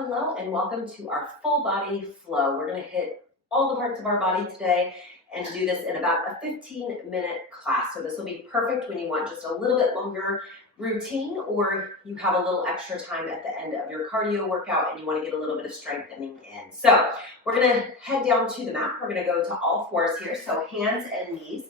Hello and welcome to our full body flow. We're going to hit all the parts of our body today and do this in about a 15-minute class. So this will be perfect when you want just a little bit longer routine or you have a little extra time at the end of your cardio workout and you want to get a little bit of strengthening in. So we're going to head down to the mat. We're going to go to all fours here, so hands and knees.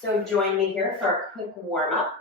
So join me here for a quick warm up.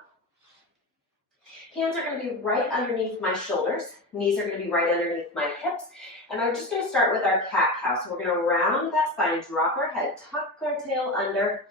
Hands are going to be right underneath my shoulders. Knees are going to be right underneath my hips. And I'm just going to start with our cat-cow. So we're going to round that spine, drop our head, tuck our tail under,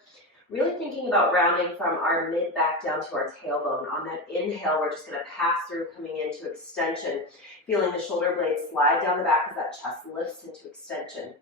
really thinking about rounding from our mid-back down to our tailbone. On that inhale, we're just going to pass through, coming into extension, feeling the shoulder blades slide down the back as that chest lifts into extension.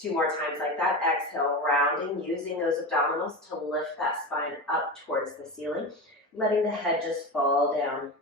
2 more times like that. Exhale, rounding, using those abdominals to lift that spine up towards the ceiling. Letting the head just fall down.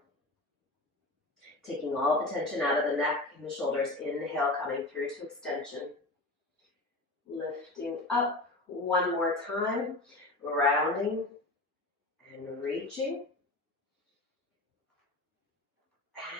Taking all the tension out of the neck and the shoulders. Inhale, coming through to extension. Lifting up. 1 more time. Rounding and reaching.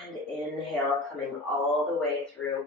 And inhale, coming all the way through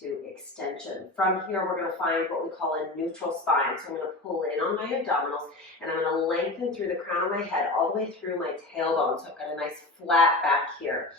to extension. From here, we're going to find what we call a neutral spine. So I'm going to pull in on my abdominals, and I'm going to lengthen through the crown of my head all the way through my tailbone. So I've got a nice flat back here.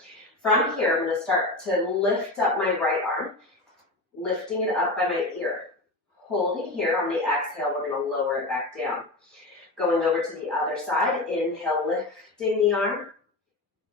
From here, I'm going to start to lift up my right arm, lifting it up by my ear. Holding here on the exhale, we're going to lower it back down. Going over to the other side, inhale, lifting the arm.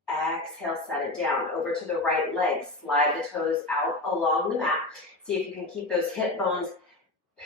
Exhale, set it down. Over to the right leg. Slide the toes out along the mat. See if you can keep those hip bones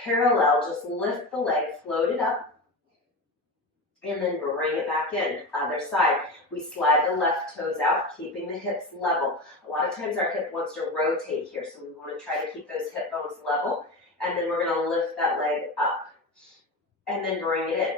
parallel. Just lift the leg, float it up, and then bring it back in. Other side. We slide the left toes out, keeping the hips level. A lot of times our hip wants to rotate here, so we want to try to keep those hip bones level. And then we're going to lift that leg up and then bring it in.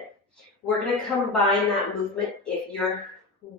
We're going to combine that movement if you're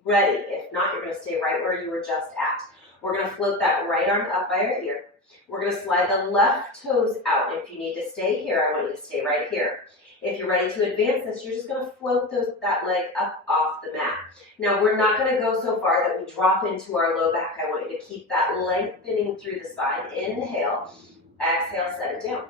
ready. If not, you're going to stay right where you were just at. We're going to float that right arm up by our ear. We're going to slide the left toes out. If you need to stay here, I want you to stay right here. If you're ready to advance this, you're just going to float that leg up off the mat. Now, we're not going to go so far that we drop into our low back. I want you to keep that lengthening through the spine. Inhale, exhale, set it down.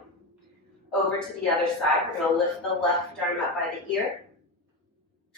Over to the other side, we're going to lift the left arm up by the ear.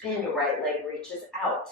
And right leg reaches out.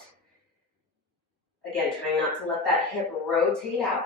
Again, trying not to let that hip rotate out.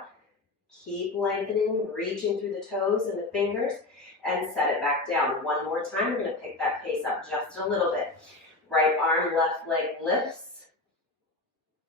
Keep lengthening, reaching through the toes and the fingers, and set it back down. 1 more time, we're going to pick that pace up just a little bit. Right arm, left leg lifts.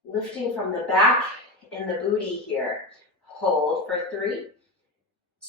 Lifting from the back and the booty here. Hold for 3,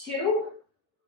2,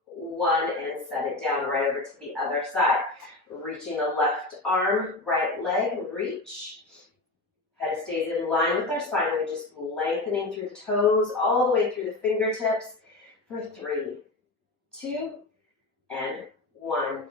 1, and set it down right over to the other side. Reaching the left arm, right leg, reach. Head stays in line with our spine. We're just lengthening through the toes, all the way through the fingertips for 3, 2, and 1.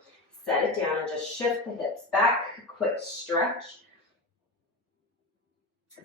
Set it down and just shift the hips back. Quick stretch.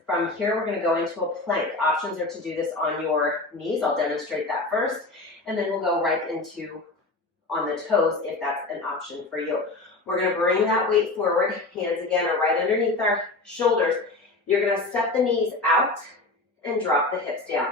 From here, we're going to go into a plank. Options are to do this on your knees. I'll demonstrate that first. And then we'll go right into on the toes if that's an option for you. We're going to bring that weight forward. Hands again are right underneath our shoulders. You're going to step the knees out and drop the hips down.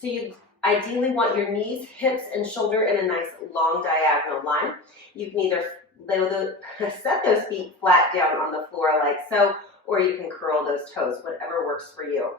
So you ideally want your knees, hips, and shoulder in a nice long diagonal line. You can either set those feet flat down on the floor like so, or you can curl those toes, whatever works for you.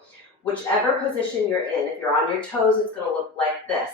Whichever position you're in, if you're on your toes, it's going to look like this.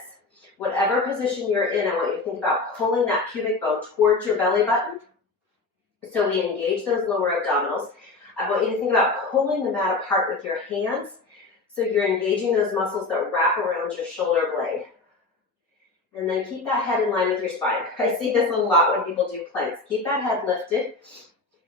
Whatever position you're in, I want you to think about pulling that pubic bone towards your belly button. So we engage those lower abdominals. I want you to think about pulling the mat apart with your hands. So you're engaging those muscles that wrap around your shoulder blade. And then keep that head in line with your spine. I see this a lot when people do planks. Keep that head lifted.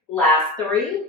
Last 3,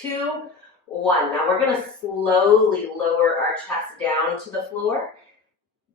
2, 1. Now we're going to slowly lower our chest down to the floor.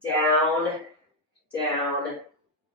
Down, down,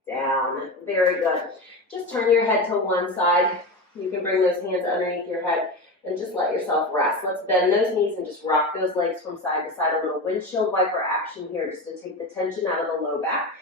down. Very good. Just turn your head to one side. You can bring those hands underneath your head and just let yourself rest. Let's bend those knees and just rock those legs from side to side. A little windshield wiper action here just to take the tension out of the low back.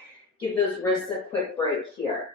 Give those wrists a quick break here.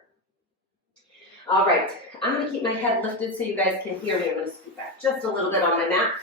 All right, I'm going to keep my head lifted so you guys can hear me. I'm going to scoot back just a little bit on my mat.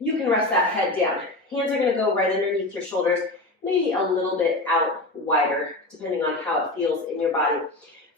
You can rest that head down. Hands are going to go right underneath your shoulders. maybe a little bit out wider, depending on how it feels in your body.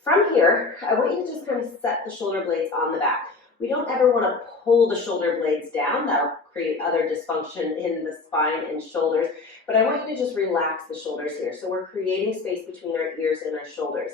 From here, I want you to just kind of set the shoulder blades on the back. We don't ever want to pull the shoulder blades down. That'll create other dysfunction in the spine and shoulders. But I want you to just relax the shoulders here. So we're creating space between our ears and our shoulders.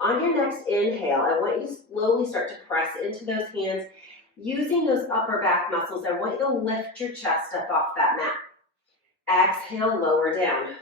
On your next inhale, I want you to slowly start to press into those hands. Using those upper back muscles, I want you to lift your chest up off that mat. Exhale, lower down.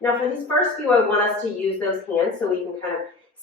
Now for these first few, I want us to use those hands so we can kind of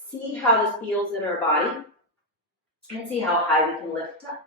see how this feels in our body and see how high we can lift up.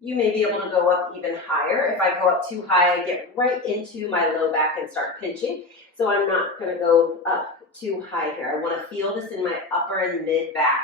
You may be able to go up even higher. If I go up too high, I get right into my low back and start pinching. So I'm not going to go up too high here. I want to feel this in my upper and mid back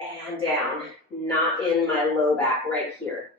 and down, not in my low back right here.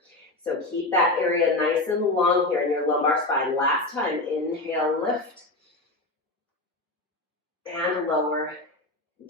So keep that area nice and long here in your lumbar spine. Last time, inhale, lift, and lower,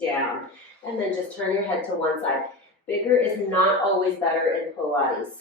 down. And then just turn your head to one side. Bigger is not always better in Pilates.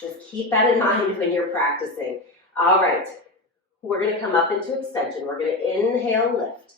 Just keep that in mind when you're practicing. All right, we're going to come up into extension. We're going to inhale, lift.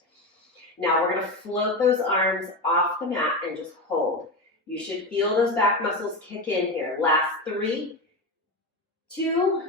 Now we're going to float those arms off the mat and just hold. You should feel those back muscles kick in here. Last 3, 2,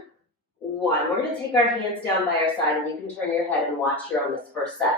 1. We're going to take our hands down by our side, and you can turn your head and watch here on this first set.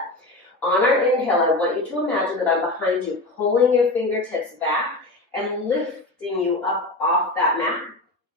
On our inhale, I want you to imagine that I'm behind you, pulling your fingertips back and lifting you up off that mat.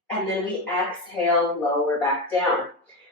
And then we exhale, lower back down.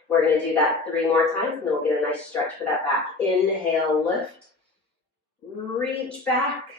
We're going to do that 3 more times, and then we'll get a nice stretch for that back. Inhale, lift. Reach back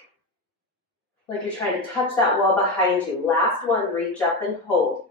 like you're trying to touch that wall behind you. Last one, reach up and hold.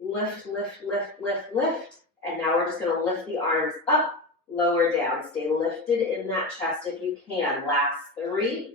Lift, lift, lift, lift, lift. And now we're just going to lift the arms up, lower down. Stay lifted in that chest if you can. Last 3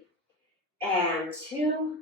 and 2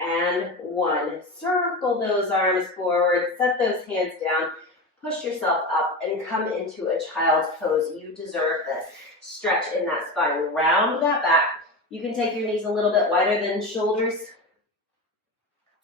and 1. Circle those arms forward. Set those hands down. Push yourself up and come into a child's pose. You deserve this. Stretch in that spine. Round that back. You can take your knees a little bit wider than shoulders.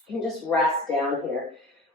You can just rest down here.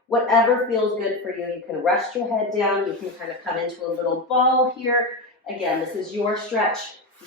Whatever feels good for you. You can rest your head down. You can kind of come into a little ball here. Again, this is your stretch.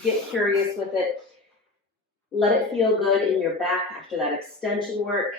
Get curious with it. Let it feel good in your back after that extension work.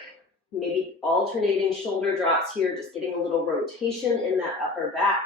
Maybe alternating shoulder drops here, just getting a little rotation in that upper back.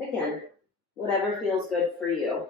Again, whatever feels good for you.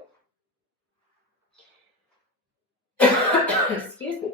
Excuse me.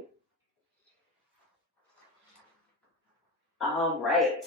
All right.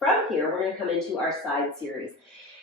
From here, we're going to come into our side series.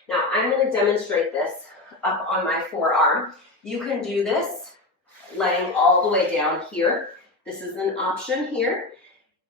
Now, I'm going to demonstrate this up on my forearm. You can do this laying all the way down here. This is an option here.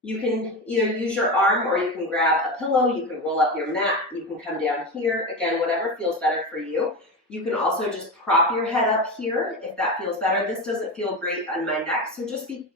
You can either use your arm or you can grab a pillow. You can roll up your mat. You can come down here. Again, whatever feels better for you. You can also just prop your head up here if that feels better. This doesn't feel great on my neck, so just be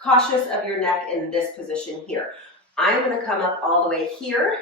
cautious of your neck in this position here. I'm going to come up all the way here.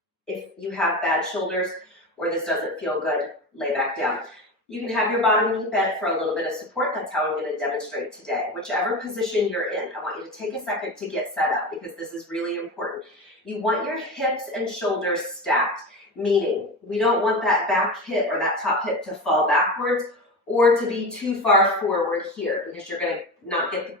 If you have bad shoulders or this doesn't feel good, lay back down. You can have your bottom knee bent for a little bit of support. That's how I'm going to demonstrate today. Whichever position you're in, I want you to take a second to get set up because this is really important. You want your hips and shoulders stacked, meaning we don't want that back hip or that top hip to fall backwards or to be too far forward here because you're going to not get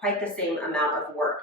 quite the same amount of work.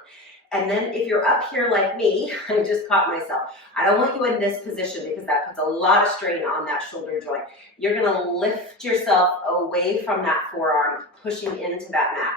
And then if you're up here like me, I just caught myself. I don't want you in this position because that puts a lot of strain on that shoulder joint. You're going to lift yourself away from that forearm, pushing into that mat.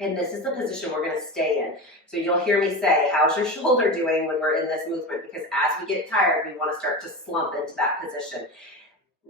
And this is the position we're going to stay in. So you'll hear me say, how's your shoulder doing when we're in this movement? Because as we get tired, we want to start to slump into that position.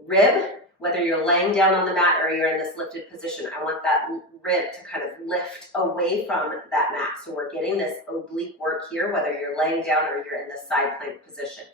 Rib, whether you're laying down on the mat or you're in this lifted position, I want that rib to kind of lift away from that mat. So we're getting this oblique work here, whether you're laying down or you're in this side plank position.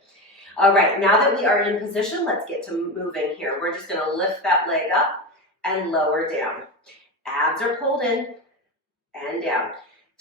All right, now that we are in position, let's get to moving here. We're just going to lift that leg up and lower down. Abs are pulled in and down.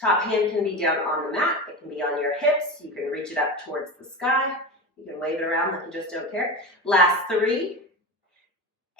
Top hand can be down on the mat. It can be on your hips. You can reach it up towards the sky. You can wave it around like you just don't care. Last 3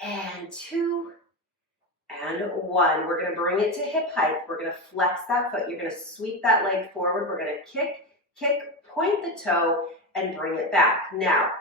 and 2 and 1. We're going to bring it to hip height. We're going to flex that foot. You're going to sweep that leg forward. We're going to kick, kick, point the toe, and bring it back. Now,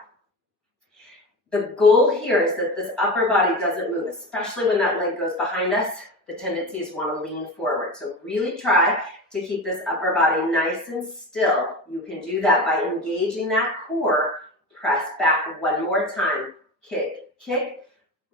the goal here is that this upper body doesn't move, especially when that leg goes behind us. The tendency is want to lean forward. So really try to keep this upper body nice and still. You can do that by engaging that core. Press back one more time. Kick, kick,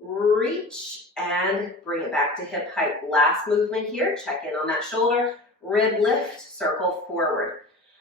reach, and bring it back to hip height. Last movement here. Check in on that shoulder. Rib lift, circle forward.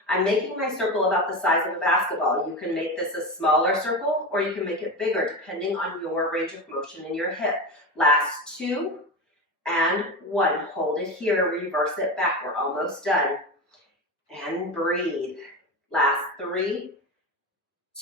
I'm making my circle about the size of a basketball. You can make this a smaller circle or you can make it bigger depending on your range of motion in your hip. Last 2 and 1. Hold it here, reverse it back. We're almost done. And breathe. Last 3,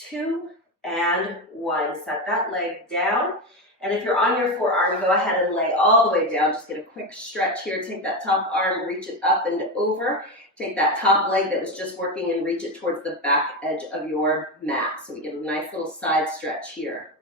2, and 1. Set that leg down. And if you're on your forearm, go ahead and lay all the way down. Just get a quick stretch here. Take that top arm, reach it up and over. Take that top leg that was just working and reach it towards the back edge of your mat. So we get a nice little side stretch here.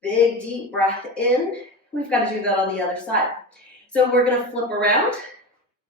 Big deep breath in. We've got to do that on the other side. So we're going to flip around.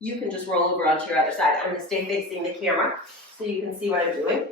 You can just roll over onto your other side. I'm going to stay facing the camera so you can see what I'm doing.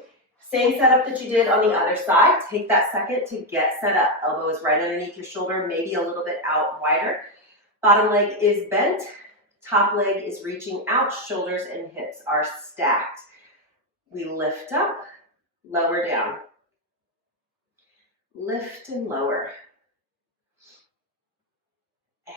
Same setup that you did on the other side. Take that second to get set up. Elbow is right underneath your shoulder, maybe a little bit out wider. Bottom leg is bent. Top leg is reaching out. Shoulders and hips are stacked. We lift up, lower down. Lift and lower.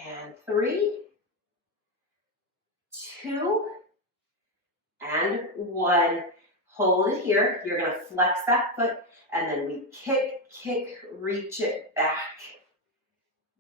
And 3, 2, and 1. Hold it here. You're going to flex that foot, and then we kick, kick, reach it back.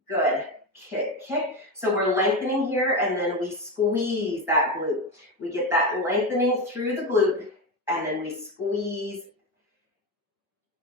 Good. Kick, kick. So we're lengthening here, and then we squeeze that glute. We get that lengthening through the glute, and then we squeeze.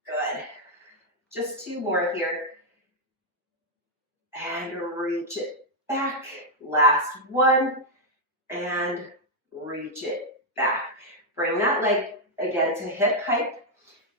Good. Just 2 more here. And reach it back. Last 1, and reach it back. Bring that leg again to hip height,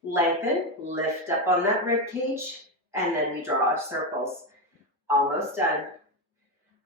lengthen, lift up on that rib cage, and then we draw our circles. Almost done.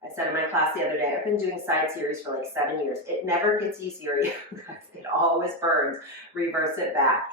I said in my class the other day, I've been doing side series for like 7 years. It never gets easier. It always burns. Reverse it back,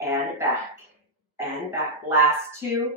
and back, and back. Last 2,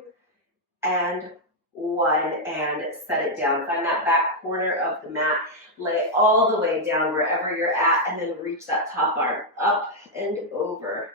and 1, and set it down. Find that back corner of the mat. Lay all the way down wherever you're at, and then reach that top arm up and over.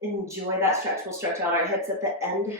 Enjoy that stretch. We'll stretch out our hips at the end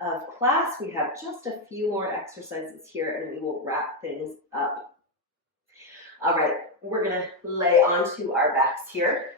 of class. We have just a few more exercises here, and we will wrap things up. All right, we're going to lay onto our backs here.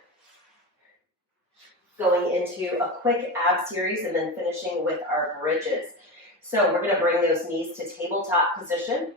Going into a quick ab series and then finishing with our bridges. So we're going to bring those knees to tabletop position.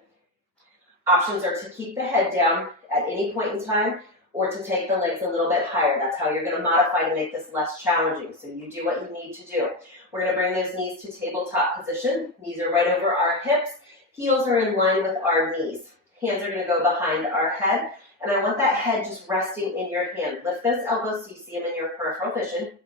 Options are to keep the head down at any point in time or to take the legs a little bit higher. That's how you're going to modify to make this less challenging. So you do what you need to do. We're going to bring those knees to tabletop position. Knees are right over our hips. Heels are in line with our knees. Hands are going to go behind our head. And I want that head just resting in your hand. Lift those elbows so you see them in your peripheral vision.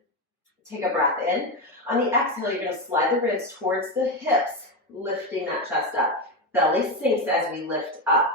Take a breath in. On the exhale, you're going to slide the ribs towards the hips, lifting that chest up. Belly sinks as we lift up.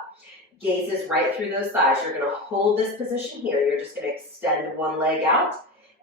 Gaze is right through those thighs. You're going to hold this position here. You're just going to extend one leg out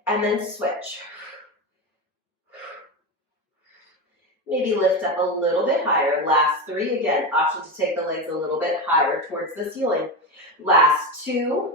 and then switch. Maybe lift up a little bit higher. Last 3, again, option to take the legs a little bit higher towards the ceiling. Last 2,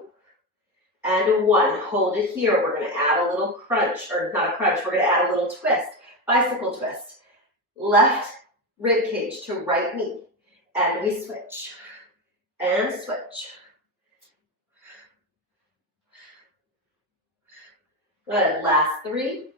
and 1. Hold it here. We're going to add a little crunch, or not a crunch, we're going to add a little twist. Bicycle twist. Left rib cage to right knee. And we switch. And switch. Good. Last 3,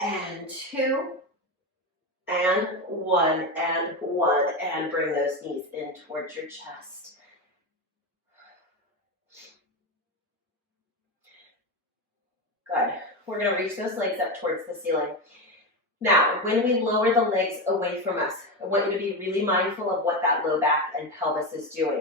and 2, and 1, and 1. And bring those knees in towards your chest. Good. We're going to reach those legs up towards the ceiling. Now, when we lower the legs away from us, I want you to be really mindful of what that low back and pelvis is doing.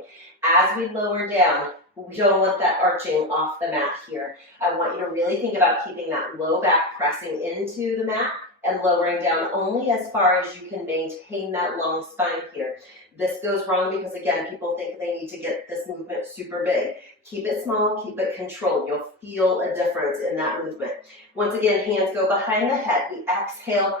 As we lower down, we don't want that arching off the mat here. I want you to really think about keeping that low back pressing into the mat and lowering down only as far as you can maintain that long spine here. This goes wrong because, again, people think they need to get this movement super big. Keep it small, keep it controlled. You'll feel a difference in that movement. Once again, hands go behind the head. We exhale,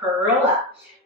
curl up.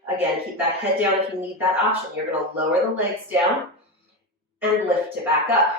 Again, keep that head down if you need that option. You're going to lower the legs down and lift it back up.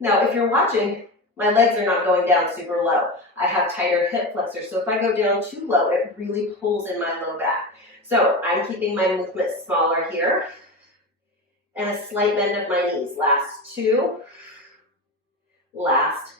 Now, if you're watching, my legs are not going down super low. I have tighter hip flexors, so if I go down too low, it really pulls in my low back. So I'm keeping my movement smaller here, and a slight bend of my knees. Last 2, last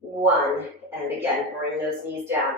1, and again, bring those knees down.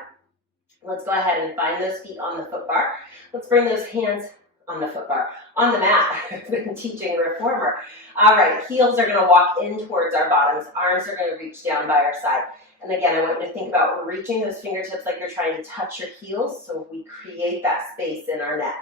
Let's go ahead and find those feet on the foot bar. Let's bring those hands on the foot bar, on the mat. I've been teaching reformer. All right, heels are gonna walk in towards our bottoms. Arms are gonna reach down by our side. And again, I want you to think about reaching those fingertips like you're trying to touch your heels, so we create that space in our neck.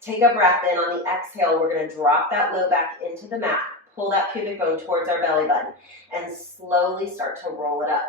Take a breath in. On the exhale, we're gonna drop that low back into the mat, pull that pubic bone towards our belly button, and slowly start to roll it up.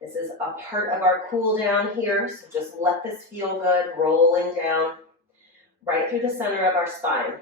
This is a part of our cool down here, so just let this feel good, rolling down right through the center of our spine.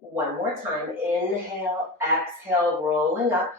One more time. Inhale, exhale, rolling up.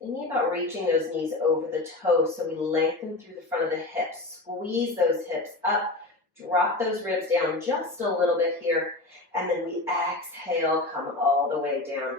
Thinking about reaching those knees over the toes so we lengthen through the front of the hips. Squeeze those hips up. Drop those ribs down just a little bit here. And then we exhale, come all the way down.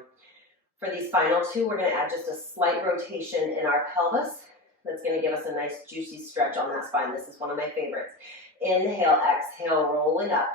For these final 2, we're going to add just a slight rotation in our pelvis. That's going to give us a nice juicy stretch on that spine. This is one of my favorites. Inhale, exhale, rolling up.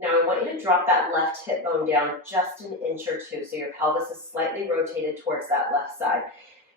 Now I want you to drop that left hip bone down just an inch or 2 so your pelvis is slightly rotated towards that left side.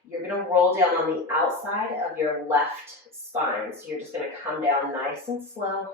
You're going to roll down on the outside of your left spine. So you're just going to come down nice and slow,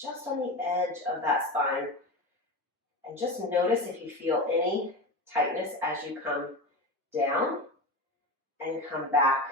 just on the edge of that spine. And just notice if you feel any tightness as you come down and come back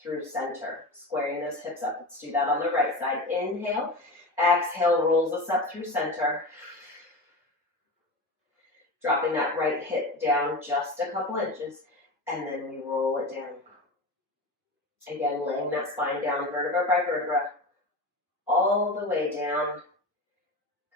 through center, squaring those hips up. Let's do that on the right side. Inhale, exhale, rolls us up through center. Dropping that right hip down just a couple inches, and then we roll it down. Again, laying that spine down vertebra by vertebra, all the way down,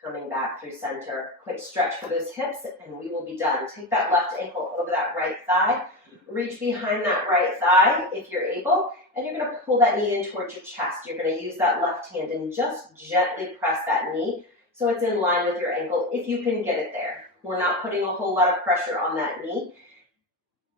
coming back through center. Quick stretch for those hips, and we will be done. Take that left ankle over that right thigh. Reach behind that right thigh if you're able, and you're going to pull that knee in towards your chest. You're going to use that left hand and just gently press that knee so it's in line with your ankle if you can get it there. We're not putting a whole lot of pressure on that knee.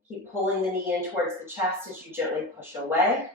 Keep pulling the knee in towards the chest as you gently push away,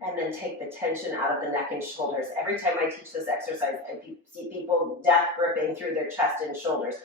and then take the tension out of the neck and shoulders. Every time I teach this exercise, I see people death gripping through their chest and shoulders.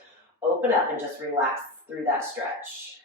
Open up and just relax through that stretch.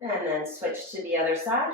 And then switch to the other side.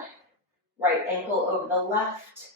Right ankle over the left.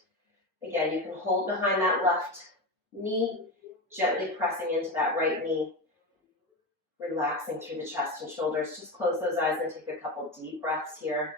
Again, you can hold behind that left knee, gently pressing into that right knee, relaxing through the chest and shoulders. Just close those eyes and take a couple deep breaths here.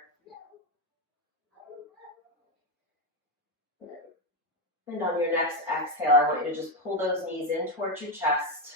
And on your next exhale, I want you to just pull those knees in towards your chest.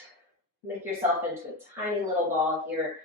Make yourself into a tiny little ball here,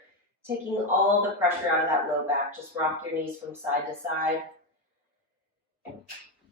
taking all the pressure out of that low back. Just rock your knees from side to side.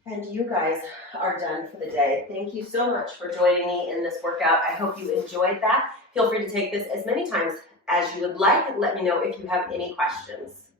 And you guys are done for the day. Thank you so much for joining me in this workout. I hope you enjoyed that. Feel free to take this as many times as you would like. Let me know if you have any questions.